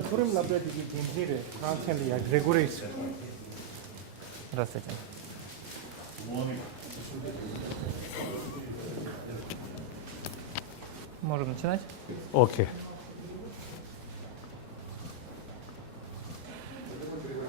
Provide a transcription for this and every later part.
Турим лабрадики Гензире, Францелия, Григорис. Здравствуйте. Можем начинать? Окей.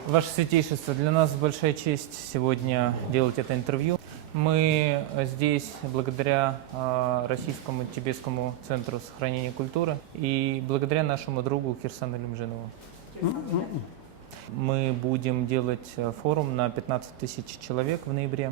Ваше Святейшество, для нас большая честь сегодня делать это интервью. Мы здесь благодаря Российскому тибетскому центру сохранения культуры и благодаря нашему другу Кирсану Лимжинову. Мы будем делать форум на 15 тысяч человек в ноябре,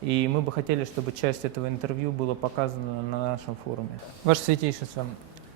и мы бы хотели, чтобы часть этого интервью была показана на нашем форуме. Ваше Святейшество,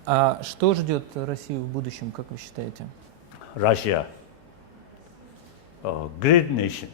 а что ждет Россию в будущем, как вы считаете? Russia, a great nation,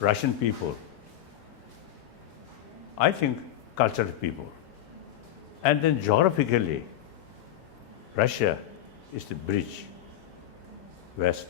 Russian people, I think cultural people. And then geographically, Russia is the bridge, west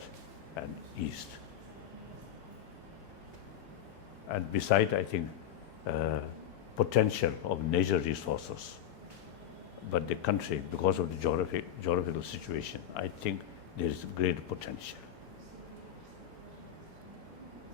and east. And besides, I think, potential of natural resources. But the country, because of the geographical situation, I think there is great potential.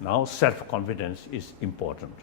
Now, self-confidence is important,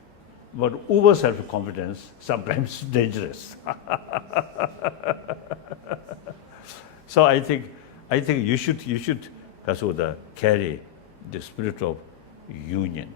but over self-confidence sometimes dangerous. So I think you should carry the spirit of union,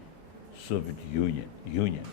Soviet Union.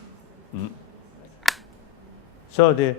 So the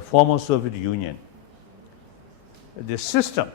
former Soviet Union, the system,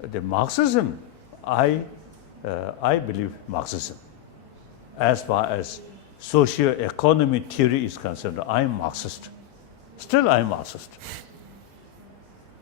the Marxism, I believe Marxism. As far as socio-economy theory is concerned, I'm Marxist. Still I'm Marxist.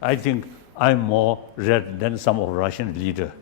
I think I'm more read than some of Russian leader.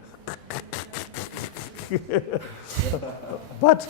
but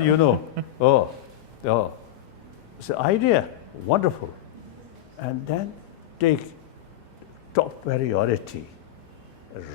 you know, it's an idea, wonderful. And then take top priority,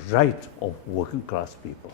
right of working class people,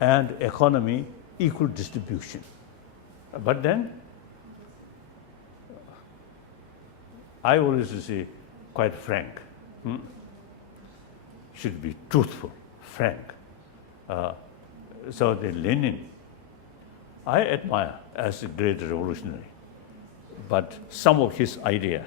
and economy, equal distribution. But then, I always say, quite frank, should be truthful, frank. So the Lenin, I admire as a great revolutionary, but some of his idea,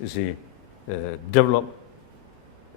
you see, developed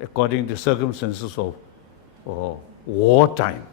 according to circumstances of wartime,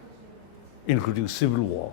including civil war.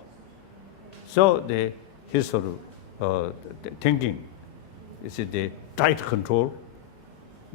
So his sort of thinking is the tight control,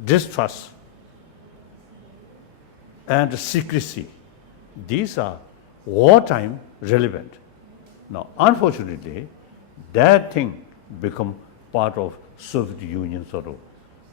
distrust, and secrecy. These are wartime relevant. Now, unfortunately, that thing become part of Soviet Union sort of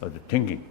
the thinking.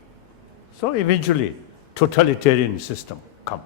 So eventually, totalitarian system come.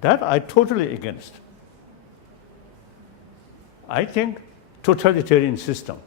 That I totally against. I think totalitarian system,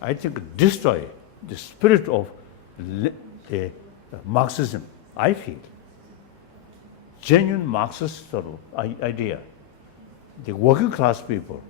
I think destroy the spirit of the Marxism, I feel. Genuine Marxist sort of idea. The working class people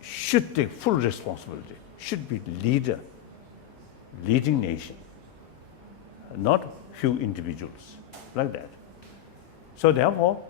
should take full responsibility, should be leading nation, not few individuals, like that. So therefore,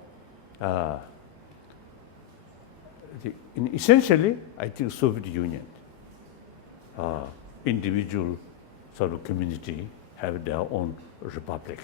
essentially, I think Soviet Union, individual sort of community have their own republic.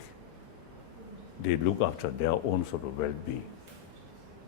They look after their own sort of well-being.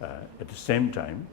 At the same time,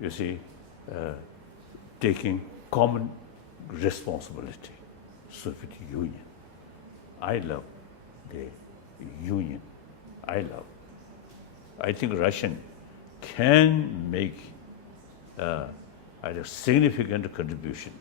you see, taking common responsibility, Soviet Union. I love the union. I think Russian can make a significant contribution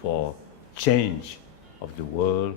for change of the world,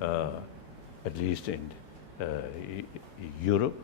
at least in Europe,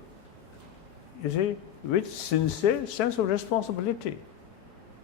you see, with sincere sense of responsibility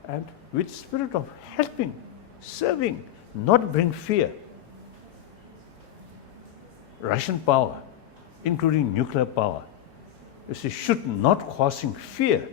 and with spirit of helping, serving, not bring fear. Russian power, including nuclear power, you see, should not causing fear.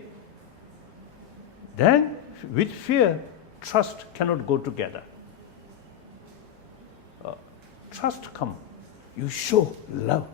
Then, with fear, trust cannot go together. Trust come you show love,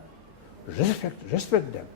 respect them,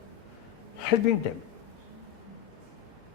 helping them.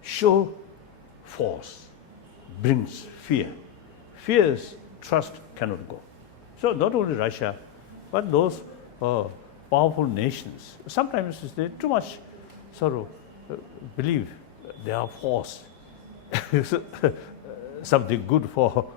Show force brings fear. Fears, trust cannot go. So not only Russia, but those powerful nations, sometimes they too much sort of believe they are force, something good for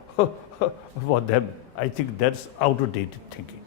them. I think that's outdated thinking.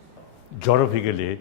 Geographically,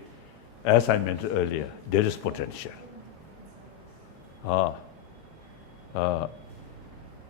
as I mentioned earlier, there is potential.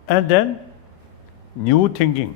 And then new thinking,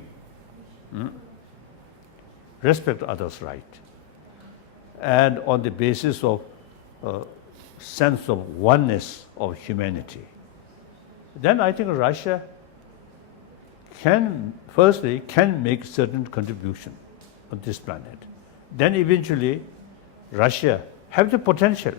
respect others' right, and on the basis of sense of oneness of humanity. Then I think Russia can make certain contribution on this planet. Then eventually Russia have the potential,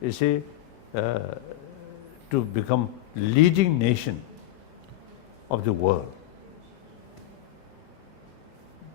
you see, to become leading nation of the world.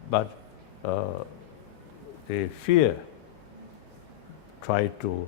But the fear try to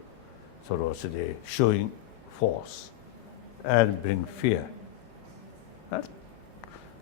sort of say showing force and bring fear. That's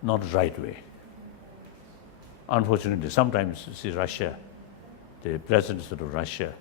not the right way. Unfortunately, sometimes you see Russia, the president of Russia,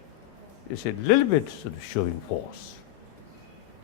is a little bit sort of showing force.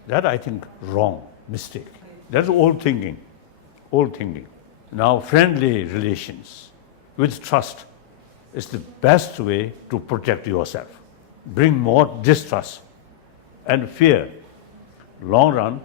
That I think wrong, mistake. That's old thinking, old thinking. Now friendly relations with trust is the best way to protect yourself. Bring more distrust and fear. Long run,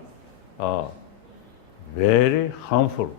very harmful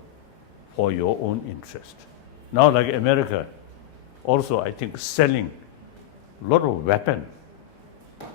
for your own interest. Now like America, also I think selling a lot of weapon,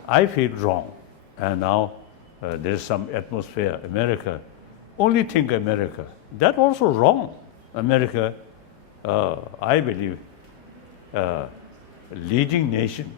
I feel wrong. And now there's some atmosphere, America, only think America. That also wrong. America, I believe, leading nation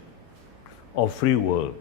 of free world.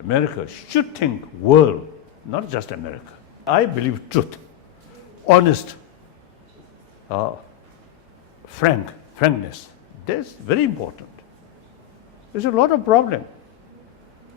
America should think world, not just America. I believe truth, honest, frankness. That's very important. There's a lot of problem.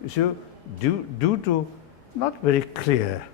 You see, due to not very clear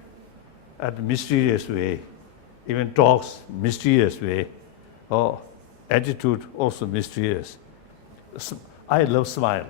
and mysterious way, even talks mysterious way, or attitude also mysterious. I love smile,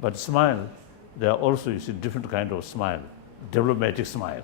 but smile, there are also, you see, different kind of smile, diplomatic smile,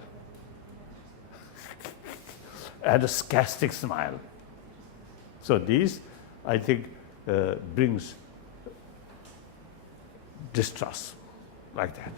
and a sarcastic smile. So these, I think, brings distrust, like that.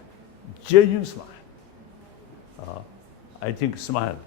Genuine smile. I think smile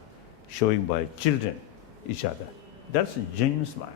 showing by children, each other, that's a genuine smile.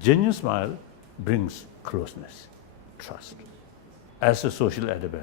Genuine smile brings closeness, trust. As a social animal.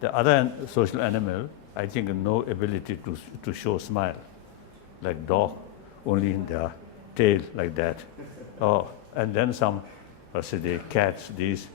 The other social animal, I think, no ability to show smile. Like dog, only in their tail, like that. Oh, and then some, say the cats, these,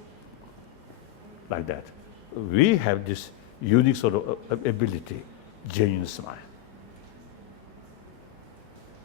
like that. We have this unique sort of ability, genuine smile.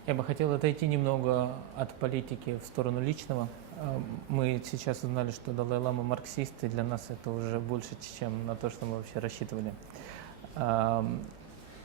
Я бы хотел отойти немного от политики в сторону личного. Мы сейчас узнали, что Далай-лама марксист, и для нас это уже больше, чем на то, что мы вообще рассчитывали.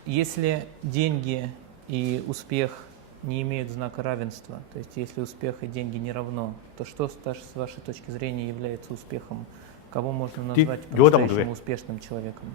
Если деньги и успех не имеют знака равенства, то есть если успех и деньги не равно, то что, с вашей точки зрения, является успехом? Кого можно назвать по-настоящему успешным человеком?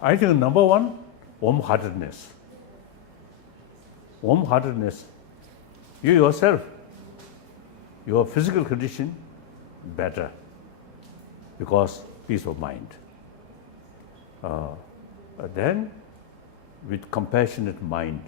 I think number one, warm-heartedness. Warm-heartedness. You yourself, your physical condition better because peace of mind. Then, with compassionate mind,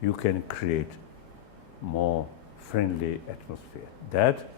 you can create more friendly atmosphere. That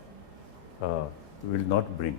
will not bring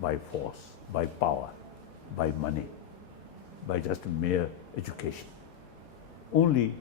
by force, by power, by money, by just mere education. Only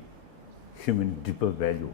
human deeper value,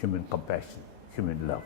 human compassion, human love.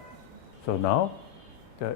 So now,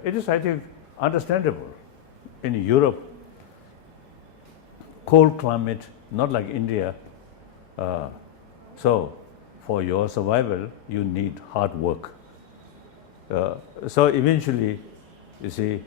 it is, I think, understandable. In Europe, cold climate, not like India. So, for your survival, you need hard work. So eventually, you see,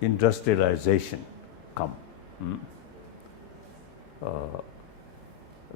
industrialization come.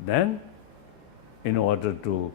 Then, in order to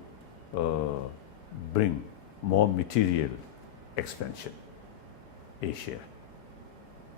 bring more material expansion, Asia,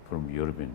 from European,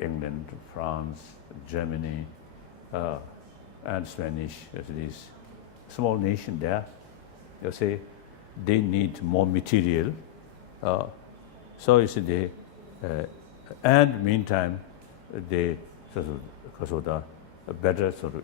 England, France, Germany, and Spanish, these small nation there, you see, they need more material. So you see, they, and meantime, they sort of, because of the better sort of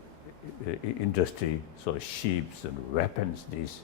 industry, so ships and weapons, these.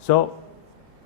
So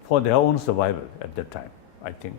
for their own survival at that time, I think.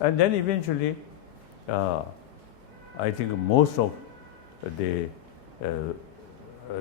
And then eventually, I think most of the,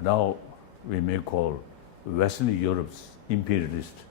now we may call Western Europe's imperialists,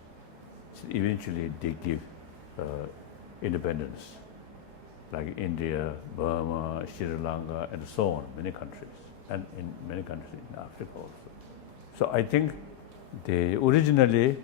eventually they give independence, like India, Burma, Sri Lanka, and so on, many countries, and in many countries in Africa also. So I think they originally,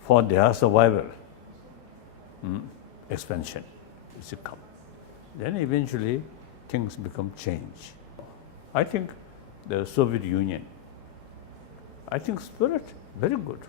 for their survival, expansion is to come. Then eventually things become change. I think the Soviet Union, I think spirit, very good.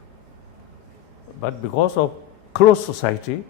But because of closed society,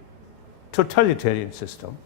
totalitarian system,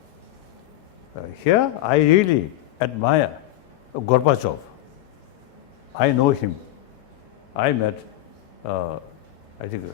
here I really admire Gorbachev. I know him. I met, I think,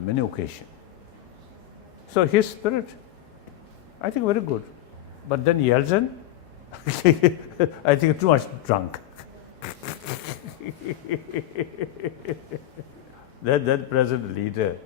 many occasions. So his spirit, I think, very good. But then Yeltsin, I think too much drunk. that present leader,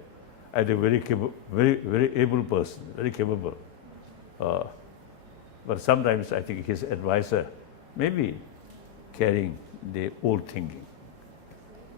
I think very capable, very able person, very capable. But sometimes I think his advisor may be carrying the old thinking.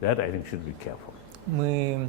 That I think should be careful. Мы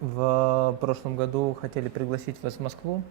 в прошлом году хотели пригласить вас в Москву,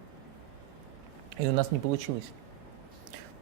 и у нас не получилось,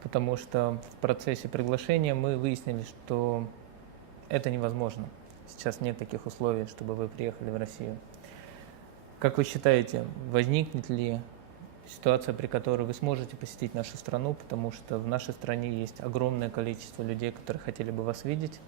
потому что в процессе приглашения мы выяснили, что это невозможно. Сейчас нет таких условий, чтобы вы приехали в Россию. Как вы считаете, возникнет ли ситуация, при которой вы сможете посетить нашу страну, потому что в нашей стране есть огромное количество людей, которые хотели бы вас видеть,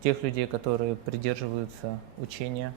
тех людей, которые придерживаются учения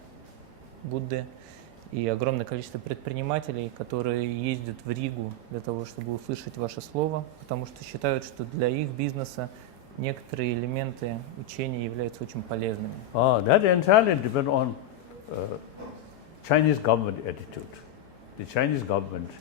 Будды, и огромное количество предпринимателей, которые ездят в Ригу для того, чтобы услышать ваше слово, потому что считают, что для их бизнеса некоторые элементы учения являются очень полезными. That entirely depends on Chinese government attitude. The Chinese government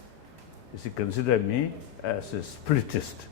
is consider me as a spiritist.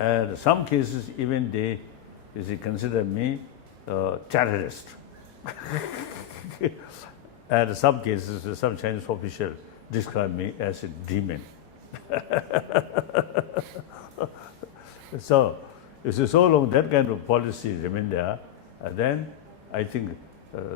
And in some cases, even they consider me terrorist. And in some cases, some Chinese official describe me as a demon. So, if so long that kind of policy remain there, then I think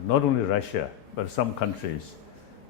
not only Russia, but some countries,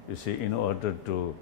you see, in order to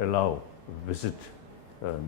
allow visit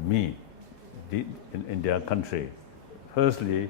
me in their country, firstly,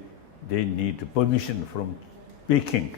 they need permission from Peking.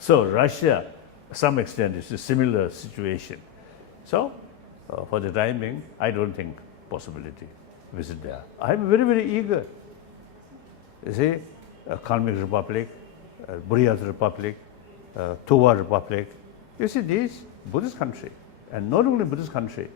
So Russia, to some extent, is a similar situation. So for the time being, I don't think possibility visit there. I'm very, very eager. You see, Kalmyk Republic, Buryat Republic, Tuva Republic. You see, these Buddhist country, and not only Buddhist country,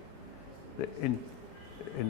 in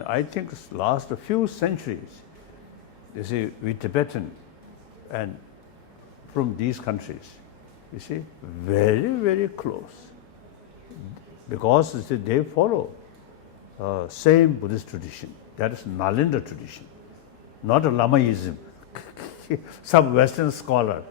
I think last few centuries, you see, we Tibetan and from these countries, you see, very, very close. Because you see, they follow same Buddhist tradition. That is Nalanda tradition, not a Lamaism. Some Western scholar,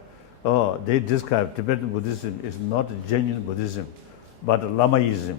they describe Tibetan Buddhism is not genuine Buddhism, but Lamaism.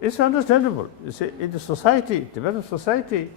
It's understandable. You see, in the society, Tibetan society,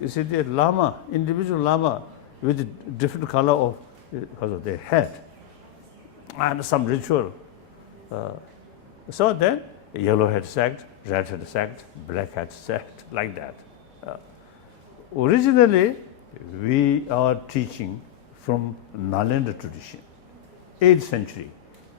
you see the Lama, individual Lama with different color of because of their head and some ritual. So then, yellow head sect, red head sect, black head sect, like that. Originally, we are teaching from Nalanda tradition, 8th century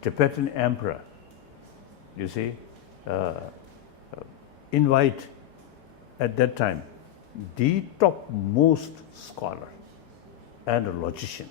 Tibetan emperor, you see, invite at that time the topmost scholar and a logician,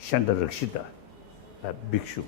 Shandarakshita, a bhikshu,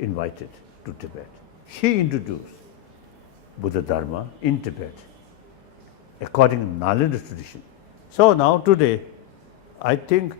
invited to Tibet. He introduced Buddha Dharma in Tibet according to Nalanda tradition. So now today, I think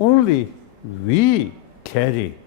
only we carry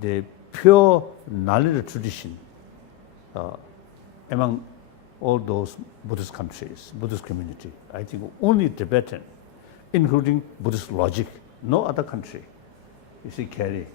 the pure Nalanda tradition among all those Buddhist countries, Buddhist community. I think only Tibetan, including Buddhist logic, no other country, you see, carry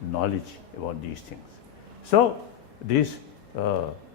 knowledge about these things. So these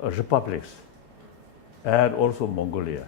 republics and also Mongolia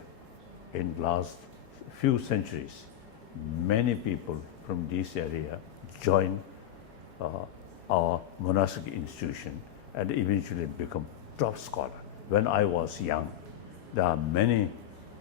in last few centuries, many people from this area join our monastic institution and eventually become top scholar. When I was young, there are many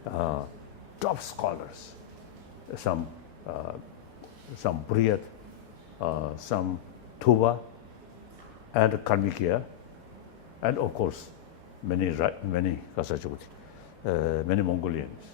top scholars, some Buryat, some Tuva, and Kalmykia, and of course many Mongolians,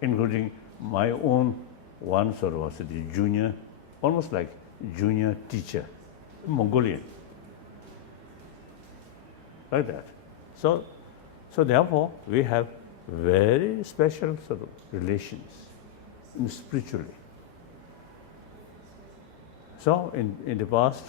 including my own one sort of was the junior, almost like junior teacher, Mongolian, like that. So therefore, we have very special sort of relations spiritually. So in the past,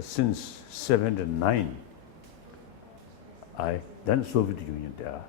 since 1979, then Soviet Union there,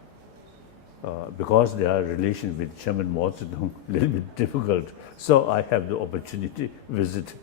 because their relation with Chairman Mao Zedong a little bit difficult. So I have the opportunity to visit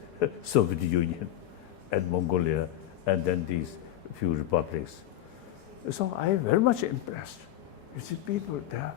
Soviet Union and Mongolia, and then these few republics. So I am very much impressed. You see, people there,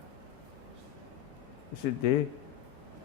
you see, they,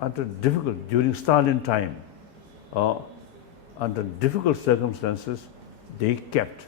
under difficult, during Stalin time, under difficult circumstances, they kept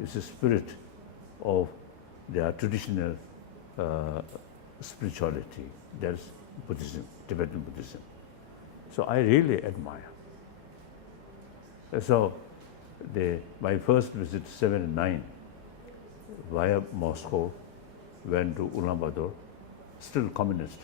the spirit of their traditional spirituality. That's Buddhism, Tibetan Buddhism. So I really admire. So my first visit, 1979, via Moscow, went to Ulaanbaatar, still communist.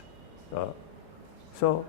So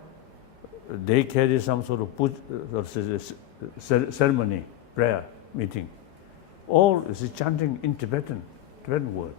they carry some sort of ceremony, prayer, meeting. All is chanting in Tibetan word.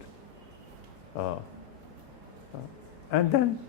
And then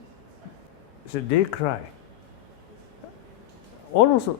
they cry. Also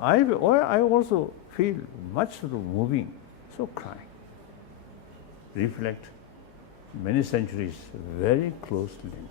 I also feel much sort of moving, so crying. Reflect many centuries, very close link.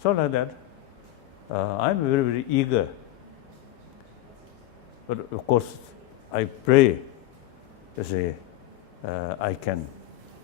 So like that, I'm very, very eager. But of course, I pray, say, I can,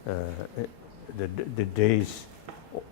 the days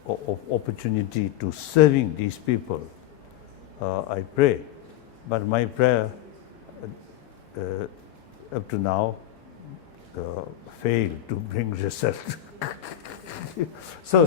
of opportunity to serving these people, I pray. But my prayer up to now failed to bring result. So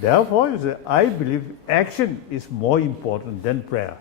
therefore, I believe action is more important than prayer.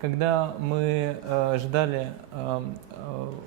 Когда мы ждали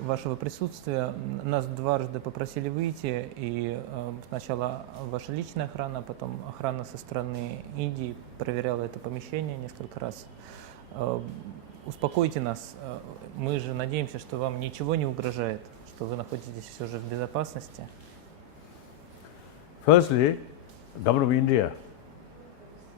вашего присутствия, нас дважды попросили выйти, и сначала ваша личная охрана, потом охрана со стороны Индии проверяла это помещение несколько раз. Успокойте нас, мы же надеемся, что вам ничего не угрожает, что вы находитесь все же в безопасности. Firstly, government of India,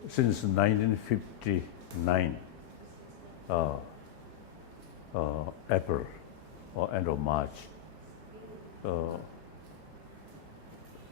since 1959, April or end of March,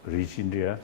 reached India.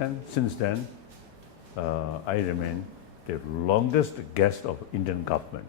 And since then, I remain the longest guest of Indian government.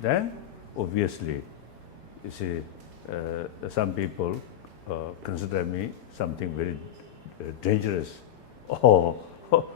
Then, obviously, you see, some people consider me something very dangerous or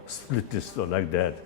spiritist or like that.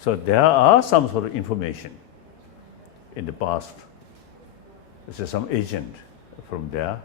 So there are some sort of information in the past. This is some agent from there.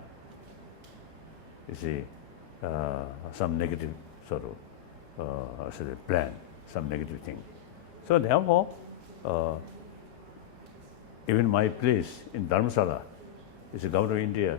You see, some negative sort of plan. some negative thing. So therefore, even my place in Dharamsala is the government of India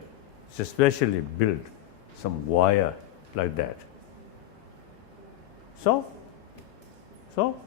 especially built some wire like that. So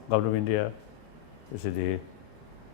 government of India,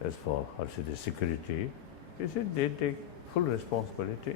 as for the security, they take full responsibility.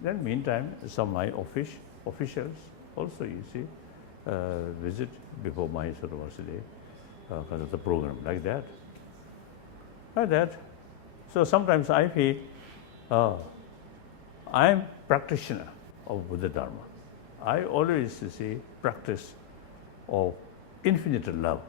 Then meantime, some of my officials also, visit before my kind of the program like that. So sometimes I feel I am practitioner of Buddha Dharma. I always see practice of infinite love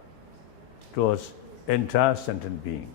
towards entire sentient being.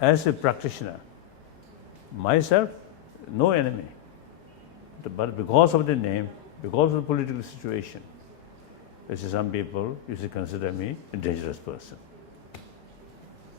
As a practitioner, myself, no enemy. But because of the name, because of the political situation, some people consider me a dangerous person.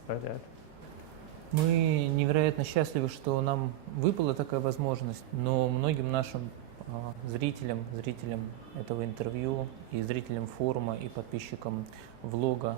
Like that. Мы невероятно счастливы, что нам выпала такая возможность, но многим нашим зрителям этого интервью и зрителям форума и подписчикам влога,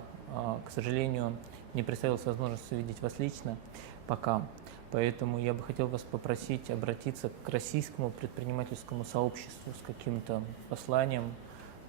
к сожалению, не представилась возможность увидеть вас лично пока. Поэтому я бы хотел вас попросить обратиться к российскому предпринимательскому сообществу с каким-то посланием,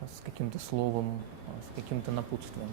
с каким-то словом, с каким-то напутствием.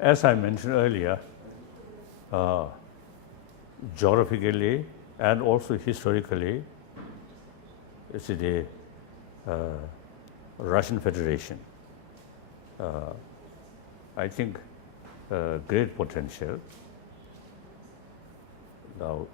As I mentioned earlier, geographically and also historically, it's the Russian Federation. I think great potential. Now,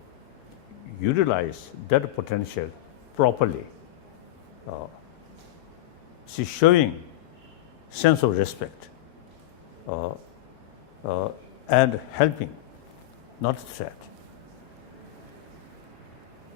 utilize that potential properly. She's showing sense of respect and helping, not threat.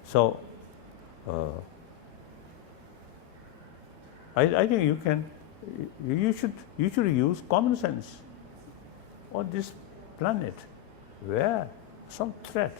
So, I think you should use common sense on this planet where some threat,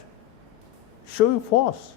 showing force.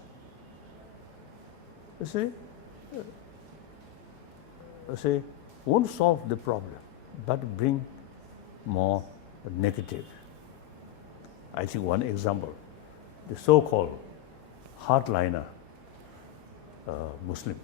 You see, won't solve the problem, but bring more negative. I think one example, the so-called hardliner Muslim.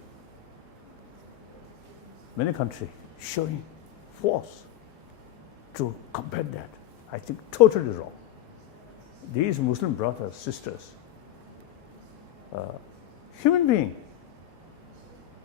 Many countries showing force to combat that. I think totally wrong. These Muslim brothers, sisters, human being,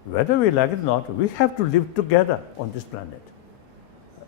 whether we like it or not, we have to live together on this planet.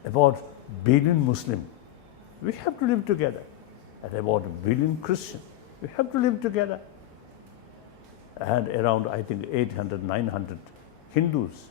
About billion Muslim, we have to live together. And about a billion Christian, we have to live together. And around, I think, 800, 900 Hindus,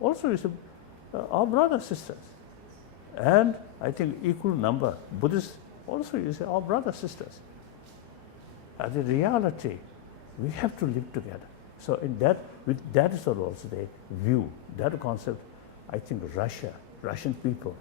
also is our brothers, sisters. And I think equal number Buddhists also is our brothers, sisters. And the reality, we have to live together. So in that, with that sort of also the view, that concept, I think Russian people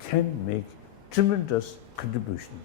can make tremendous contribution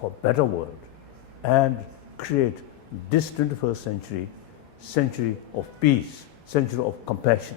for better world and create this 21st century of peace, century of compassion.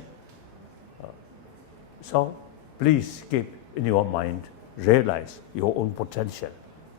So please keep in your mind, realize your own potential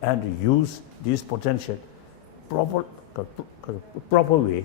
and use this potential proper way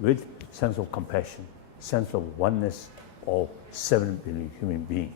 with sense of compassion, sense of oneness of 7 billion human beings.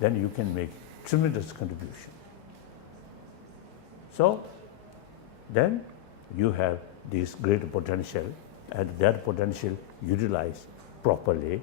Then you can make tremendous contribution. So then you have this great potential, and that potential utilized properly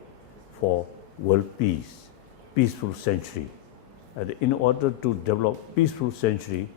for world peace, peaceful century. And in order to develop peaceful century,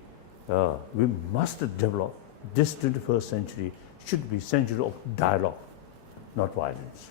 we must develop this 21st century should be century of dialogue, not violence.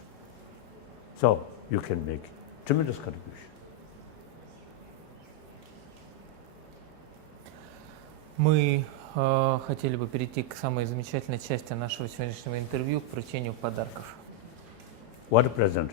So you can make tremendous contribution. Мы хотели бы перейти к самой замечательной части нашего сегодняшнего интервью, к вручению подарков. What a present!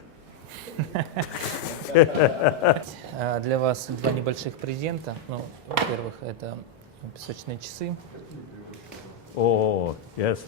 Для вас два небольших презента. Ну, во-первых, это песочные часы. Oh, yes.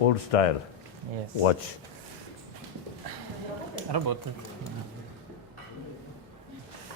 Old style Yes. watch. Работает.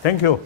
Thank you.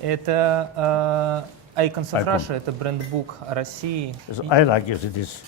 Это Icons of Icon. Russia, это брендбук о России. So I like it. It is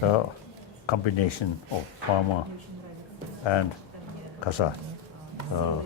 a combination of Lama and Kasa. В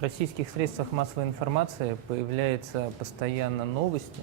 российских средствах массовой информации появляются постоянно новости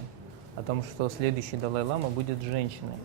о том, что следующий Далай-лама будет женщиной.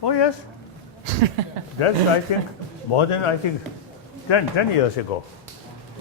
Oh yes, that's I think more than I think 10 years ago.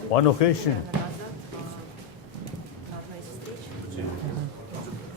One occasion,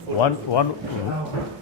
one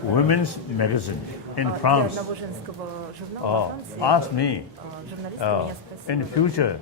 women's magazine in France одного женского журнала Франции asked me журналисты меня in спросили, future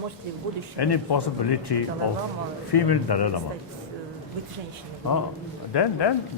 может ли в будущем any possibility of Далай-лама female Dalai Lama. быть женщиной.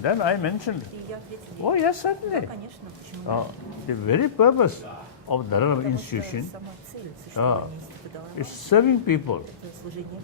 Then I mentioned, И я ответила, oh yes, certainly. да, конечно, почему нет? The very purpose of Dalai Lama institution Сама цель существования института Далай-лама is serving people, — это служение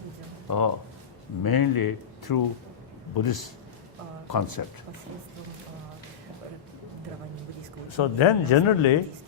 людям mainly through Buddhist concept. посредством дарования буддийского So then generally, буддийских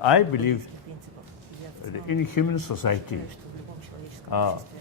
I believe принципов. Я that in human society, знаю, что в любом человеческом обществе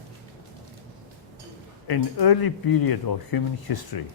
in early period of human history,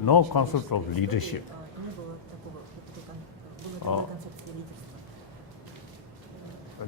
no concept of leadership. не было такой концепции лидерства.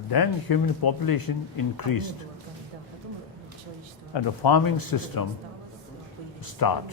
Then human population increased Да, потом человечество and the farming system start.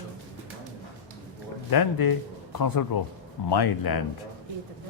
Then the concept of my land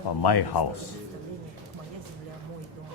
or my house. представление, как моя земля, мой дом.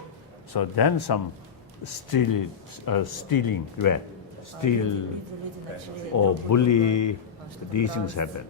So then some stealing, steal Люди начали or bully, these things happen.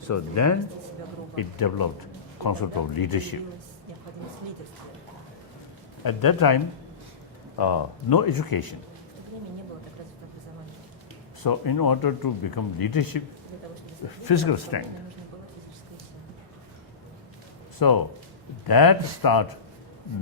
So then себя грубо. it developed concept of leadership. Появилась необходимость лидерства. At that time, no education. В то время не было так развито образование. So in order to become leadership, Для того, чтобы physical strength. нужна была физическая сила. So that start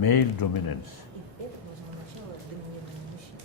male dominance. И это положило начало доминированию мужчин.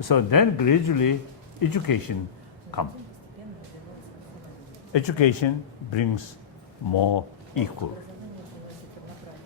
So then gradually education come. Постепенно развивается Education brings more equal. образование приносит равноправие.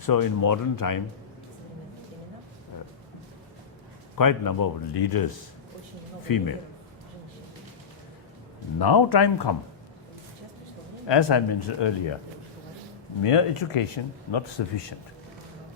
So in modern time, В современные времена quite a number of leaders, очень много female. лидеров женщин. Now time come, Сейчас пришло время, as I mentioned earlier, mere education not sufficient,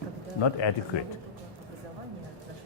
когда not adequate. образование, наше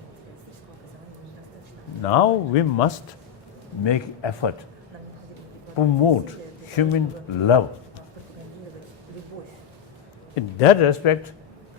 физического образования недостаточно. Now we must make effort, promote human love. Пропагандировать любовь. In that respect,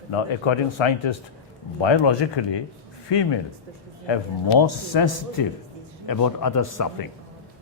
now according to scientists, biologically, females have more sensitive about others' suffering.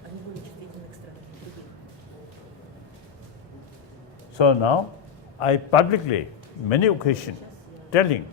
Они более чувствительны к страданию других. So now, I publicly, many occasions, telling,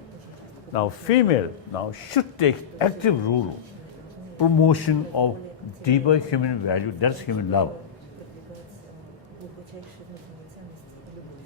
now female now should take active role, promotion of deeper human value, that's human love. Продвигается глубочайшие внутренние ценности и любовь.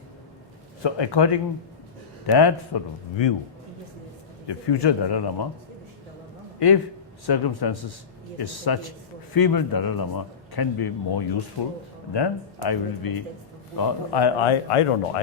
So according that sort of view, И если the future Dalai Lama, следующий Далай-лама, if circumstances is such, female Dalai Lama can be more useful, then I will be, I don't know,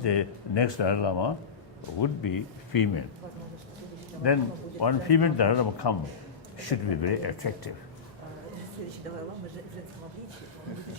the next Dalai Lama would be female. возможно, что следующий Then Далай-лама будет one female Dalai Lama come should be very attractive. следующий Далай-лама в женском обличии. Он будет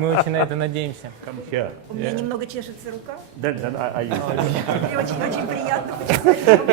Мы очень на это надеемся. Come here. У меня немного чешется рука. Then I use it. Мне очень приятно почесать.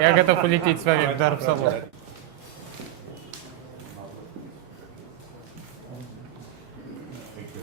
Я готов полететь с вами в Дармсалон.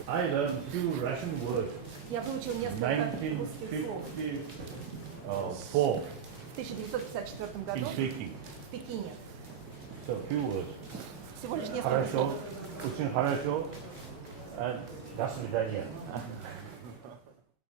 I learned few Russian words, Я выучил несколько русских слов 1954 в 1954 in году speaking. в Пекине. So few words. Всего лишь несколько Хорошо, слов. очень хорошо, and до свидания.